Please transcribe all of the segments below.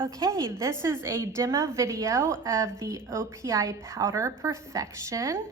Okay, this is a demo video of the OPI Powder Perfection.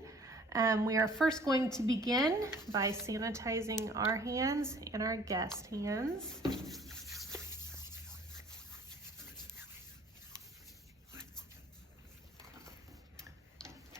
We are first going to begin by sanitizing our hands and our guest hands.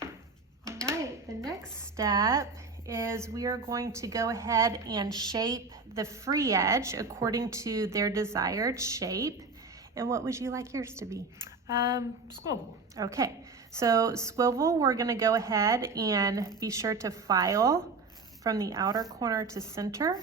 All right, the next step is we are going to go ahead and shape the free edge according to their desired shape. And what would you like yours to be? Swivel. Okay, so swivel, we're gonna go ahead and be sure to file from the outer corner to center,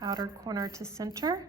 outer corner to center.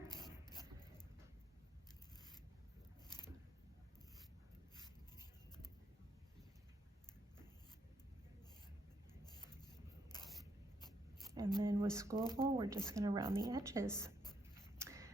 And then with swivel, we're just gonna round the edges.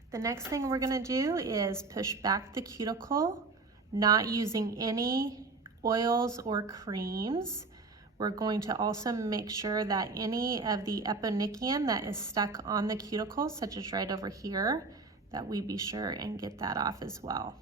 The next thing we're gonna do is push back the cuticle, not using any oils or creams. We're going to also make sure that any of the eponychium that is stuck on the cuticle, such as right over here, that we be sure and get that off as well.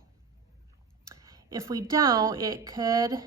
If we don't, it could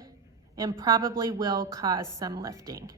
and probably will cause some lifting.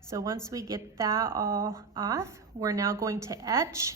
So once we get that all off, we're now going to etch.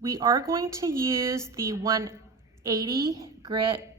We are going to use the 180 grit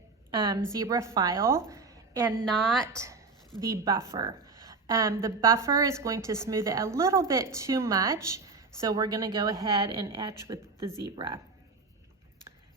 zebra file and not the buffer. The buffer is going to smooth it a little bit too much, so we're gonna go ahead and etch with the zebra.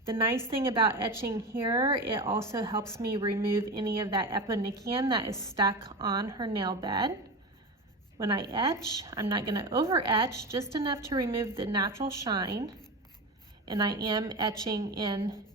The nice thing about etching here, it also helps me remove any of that eponychium that is stuck on her nail bed. When I etch, I'm not gonna over etch, just enough to remove the natural shine. And I am etching in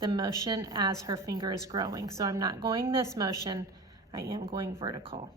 the motion as her finger is growing. So I'm not going this motion, I am going vertical.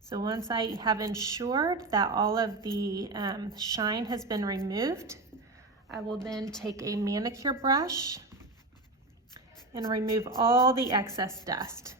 So once I have ensured that all of the shine has been removed, I will then take a manicure brush and remove all the excess dust.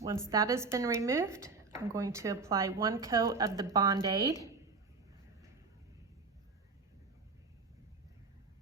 Once that has been removed, I'm going to apply one coat of the Band-Aid,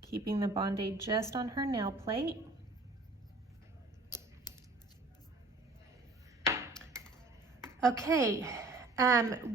keeping the Band-Aid just on her nail plate. Okay,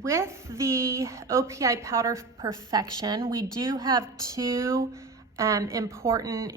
with the OPI Powder Perfection, we do have two important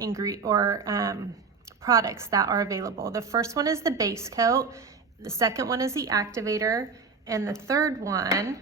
products that are available. The first one is the base coat. The second one is the activator, and the third one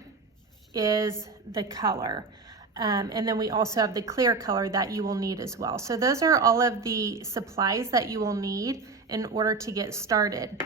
is the color. And then we also have the clear color that you will need as well. So those are all of the supplies that you will need in order to get started.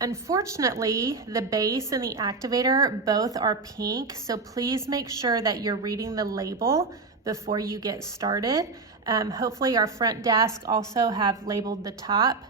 Unfortunately, the base and the activator both are pink, so please make sure that you're reading the label before you get started. Hopefully our front desk also have labeled the top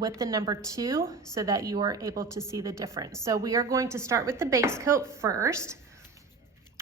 with the number 2 so that you are able to see the difference. So we are going to start with the base coat first.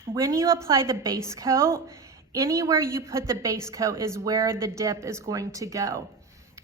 When you apply the base coat, anywhere you put the base coat is where the dip is going to go.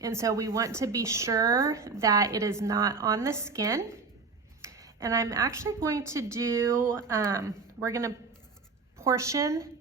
And so we want to be sure that it is not on the skin. And I'm actually going to do, we're gonna portion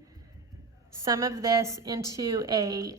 some of this into a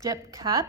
dip cup,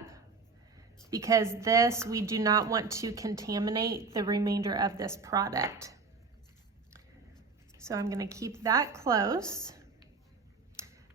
because this, we do not want to contaminate the remainder of this product. So I'm gonna keep that close.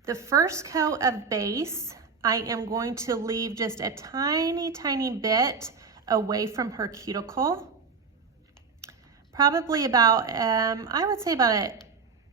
The first coat of base, I am going to leave just a tiny, tiny bit away from her cuticle. Probably about, I would say about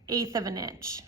1/8 of an inch.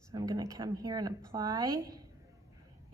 So I'm gonna come here and apply.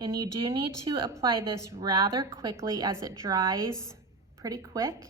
And you do need to apply this rather quickly as it dries pretty quick.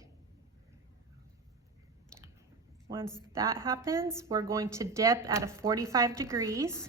Once that happens, we're going to dip at a 45 degrees.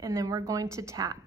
And then we're going to tap.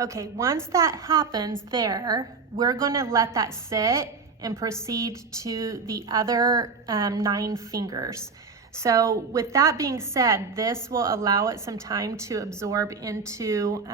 Okay, once that happens there, we're gonna let that sit and proceed to the other 9 fingers. So with that being said, this will allow it some time to absorb into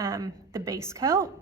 the base coat.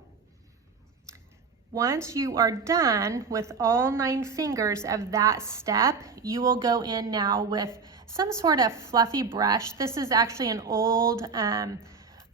Once you are done with all 9 fingers of that step, you will go in now with some sort of fluffy brush. This is actually an old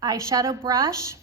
eyeshadow brush.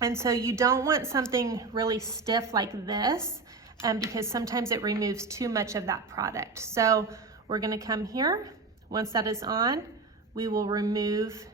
And so you don't want something really stiff like this because sometimes it removes too much of that product. So we're gonna come here. Once that is on, we will remove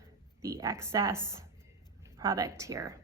the excess product here.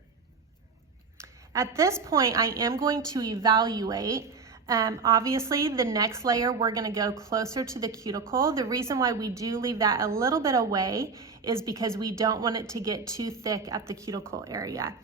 At this point, I am going to evaluate. Obviously, the next layer, we're gonna go closer to the cuticle. The reason why we do leave that a little bit away is because we don't want it to get too thick at the cuticle area.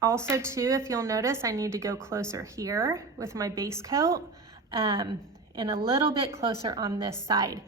Also too, if you'll notice, I need to go closer here with my base coat and a little bit closer on this side.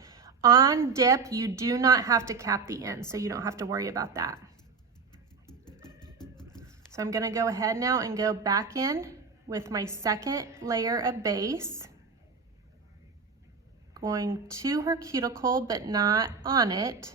On dip, you do not have to cap the end, so you don't have to worry about that. So I'm gonna go ahead now and go back in with my second layer of base, going to her cuticle, but not on it.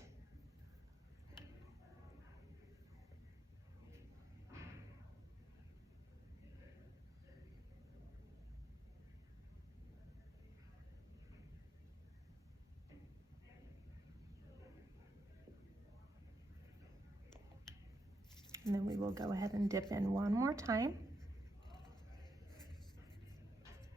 And then we will go ahead and dip in one more time.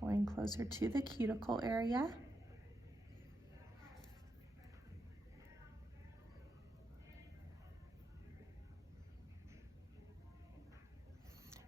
Going closer to the cuticle area.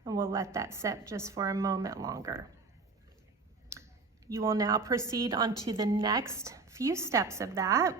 And we'll let that set just for a moment longer. You will now proceed on to the next few steps of that.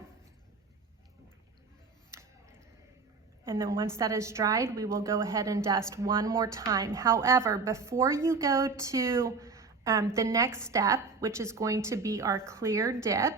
And then once that is dried, we will go ahead and dust one more time. However, before you go to the next step, which is going to be our clear dip,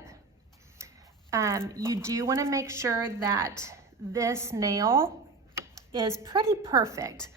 you do want to make sure that this nail is pretty perfect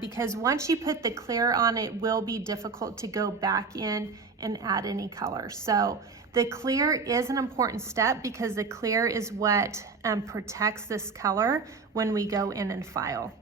because once you put the clear on, it will be difficult to go back in and add any color. So the clear is an important step because the clear is what protects this color when we go in and file.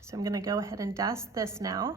So I'm gonna go ahead and dust this now.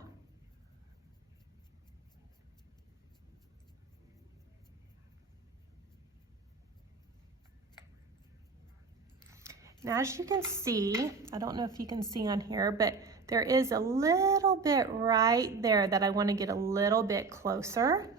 Now, as you can see, I don't know if you can see on here, but there is a little bit right there that I want to get a little bit closer.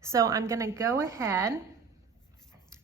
So I'm going to go ahead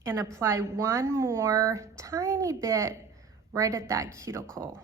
and apply one more tiny bit right at that cuticle.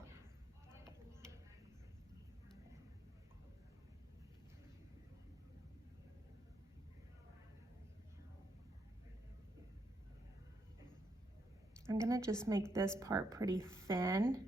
I'm gonna just make this part pretty thin.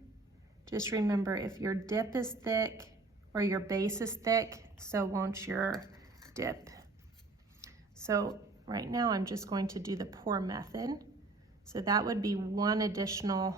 Just remember, if your dip is thick or your base is thick, so won't your dip. So right now I'm just going to do the pour method. So that would be one additional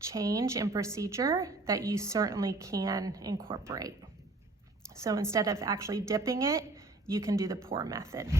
change in procedure that you certainly can incorporate. So instead of actually dipping it, you can do the pour method.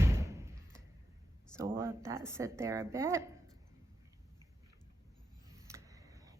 So we'll let that sit there a bit.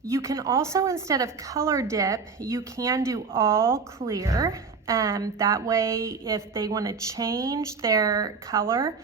You can also, instead of color dip, you can do all clear. That way, if they want to change their color,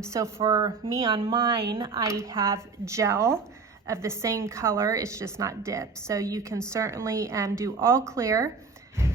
so for me on mine, I have gel of the same color, it's just not dip. So you can certainly do all clear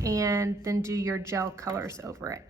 and then do your gel colors over it.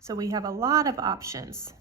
So we have a lot of options.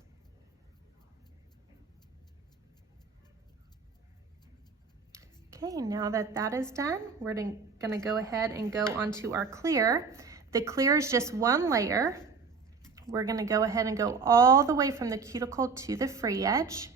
Okay, now that that is done, we're gonna go ahead and go onto our clear. The clear is just one layer. We're gonna go ahead and go all the way from the cuticle to the free edge.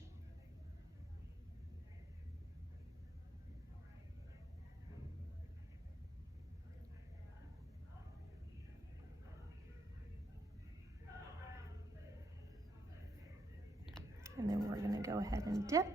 And then we're gonna go ahead and dip.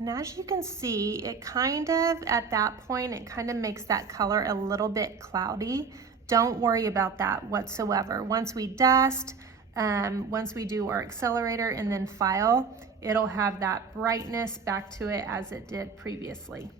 And as you can see, it kind of, at that point, it kind of makes that color a little bit cloudy. Don't worry about that whatsoever. Once we dust, once we do our accelerator and then file, it'll have that brightness back to it as it did previously.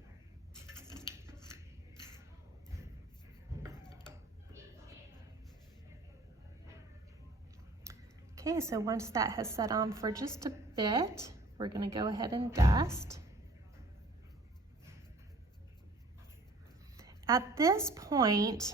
Okay, so once that has set on for just a bit, we're going to go ahead and dust. At this point,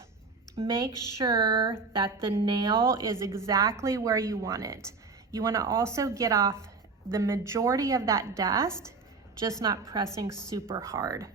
make sure that the nail is exactly where you want it. You want to also get off the majority of that dust, just not pressing super hard.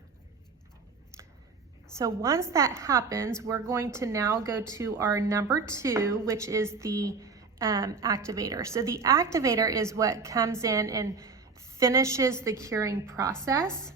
So once that happens, we're going to now go to our number 2, which is the activator. So the activator is what comes in and finishes the curing process.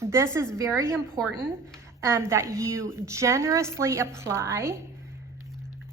This is very important that you generously apply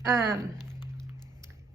and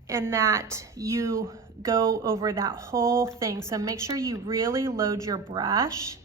that you go over that whole thing. So make sure you really load your brush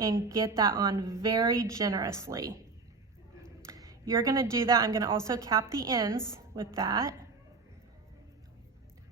and get that on very generously. You're gonna do that. I'm gonna also cap the ends with that.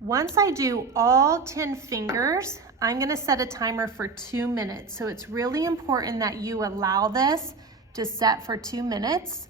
Once I do all 10 fingers, I'm gonna set a timer for 2 minutes. So it's really important that you allow this to set for 2 minutes.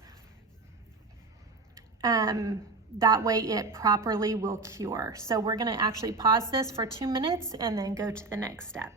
That way it properly will cure. So we're gonna actually pause this for 2 minutes and then go to the next step.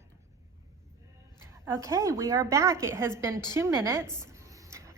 Okay, we are back. It has been 2 minutes.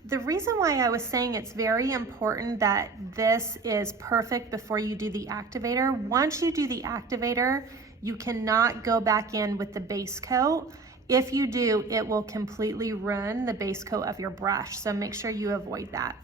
The reason why I was saying it's very important that this is perfect before you do the activator, once you do the activator, you cannot go back in with the base coat. If you do, it will completely ruin the base coat of your brush, so make sure you avoid that.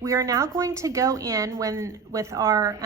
We are now going to go in with our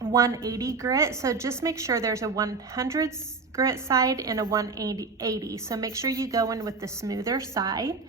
180 grit, so just make sure there's a 100 grit side and a 180. So make sure you go in with the smoother side.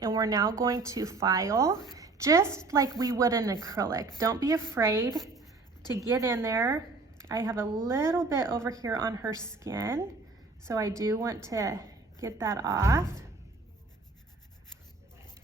And we're now going to file just like we would an acrylic. Don't be afraid to get in there. I have a little bit over here on her skin, so I do want to get that off.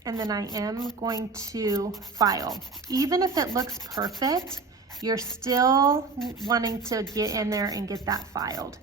And then I am going to file. Even if it looks perfect, you're still wanting to get in there and get that filed.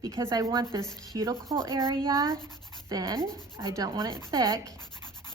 Because I want this cuticle area thin, I don't want it thick,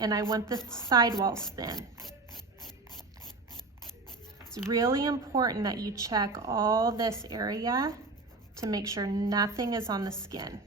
and I want the sidewalls thin. It's really important that you check all this area to make sure nothing is on the skin.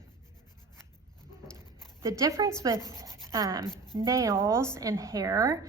The difference with nails and hair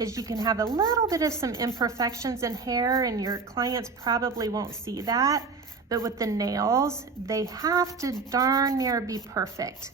is you can have a little bit of some imperfections in hair and your clients probably won't see that. But with the nails, they have to darn near be perfect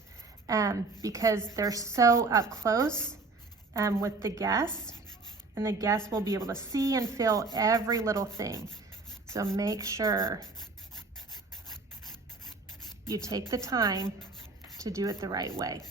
because they're so up close with the guests, and the guests will be able to see and feel every little thing. So make sure you take the time to do it the right way.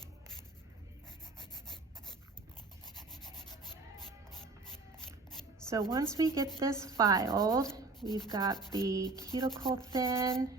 So once we get this filed, we've got the cuticle thin.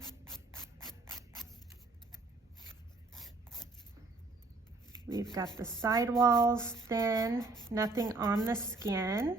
We've got the sidewalls thin, nothing on the skin.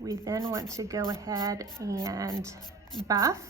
We then want to go ahead and buff.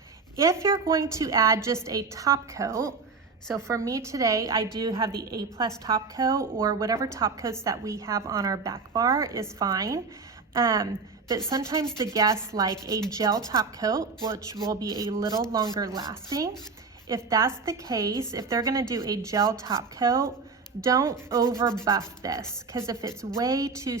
If you're going to add just a top coat, so for me today, I do have the A+ top coat, or whatever top coats that we have on our back bar is fine. But sometimes the guests like a gel top coat, which will be a little longer lasting. If that's the case, if they're gonna do a gel top coat, don't over buff this, because if it's way too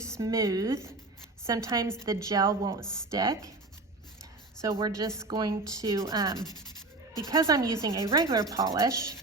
smooth, sometimes the gel won't stick. So we're just going to, because I'm using a regular polish,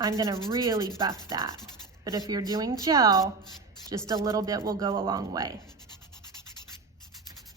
I'm gonna really buff that. But if you're doing gel, just a little bit will go a long way.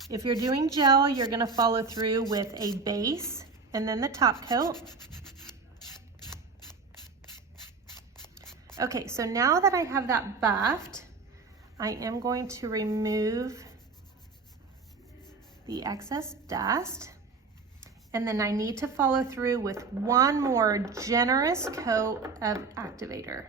If you're doing gel, you're gonna follow through with a base and then the top coat. Okay, so now that I have that buffed, I am going to remove the excess dust, and then I need to follow through with one more generous coat of activator.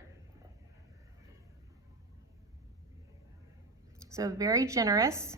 So very generous,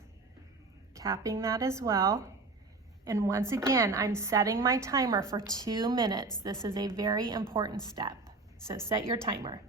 capping that as well. And once again, I'm setting my timer for 2 minutes. This is a very important step. So set your timer.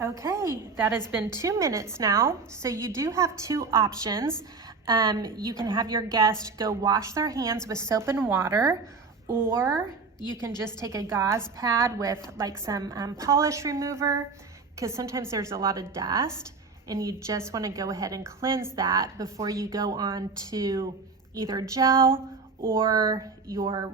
Okay, that has been 2 minutes now. So you do have two options. You can have your guest go wash their hands with soap and water, or you can just take a gauze pad with like some polish remover, because sometimes there's a lot of dust and you just want to go ahead and cleanse that before you go on to either gel or your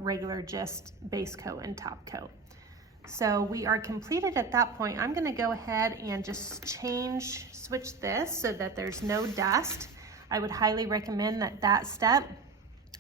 regular just base coat and top coat. So we are completed at that point. I'm going to go ahead and just switch this so that there's no dust. I would highly recommend that step,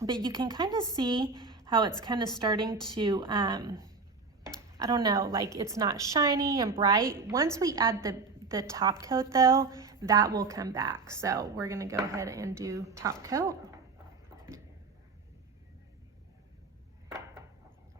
but you can kind of see how it's kind of starting to, I don't know, like it's not shiny and bright. Once we add the top coat though, that will come back. So we're going to go ahead and do top coat.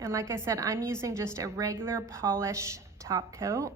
And like I said, I'm using just a regular polish top coat.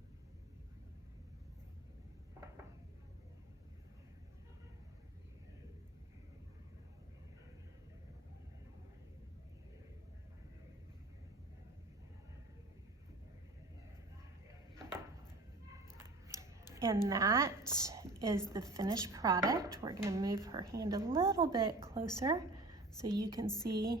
And that is the finished product. We're gonna move her hand a little bit closer so you can see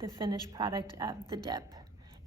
the finished product of the dip.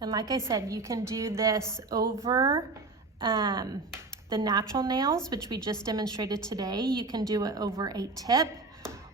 And like I said, you can do this over the natural nails, which we just demonstrated today. You can do it over a tip,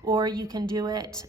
or you can do it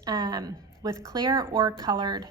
with clear or colored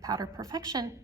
Powder Perfection.